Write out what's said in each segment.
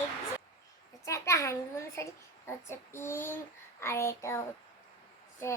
এই যে হচ্ছে একটা হ্যান্ডলুম শাড়ি, হচ্ছে পিঙ্ক, আর এটা হচ্ছে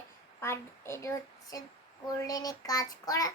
এটা হচ্ছে গোল্ডেনে কাজ করা,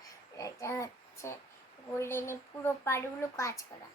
এটা হচ্ছে গোল্ডেনে পুরো পাড়গুলো কাজ করা।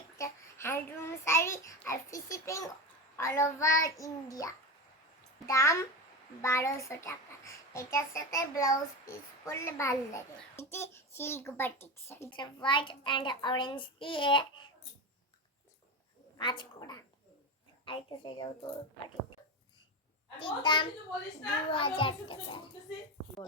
একটা হ্যান্ডলুম শাড়ি আর ফিসি পিঙ্ক অল ওভার ইন্ডিয়া, দাম 1200 টাকা। এটার সাথে ব্লাউজ পিস করলে ভালো লাগে। এটি silk batik sari, white and orange দিয়ে কাজ করা। আর একটা সেটাও তো বাটিক, এটির দাম 2000 টাকা।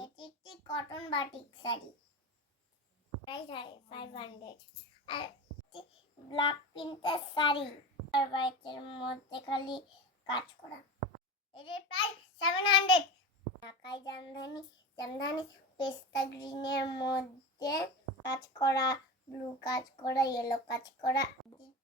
এটি একটি কটন বাটিক শাড়ি, প্রাইস 500। আর ব্ল্যাক প্রিন্টের শাড়ি আর হোয়াইটের মধ্যে খালি কাজ করা, এটার প্রাইস 700 ঢাকাই জামদানি পেস্তা গ্রিনের মধ্যে কাজ করা, ব্লু কাজ করা, ইয়েলো কাজ করা,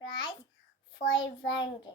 প্রাইস 500।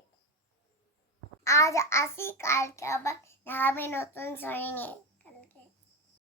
আজ আসি, কালকে আবার হবে নতুন শাড়ি নিয়ে।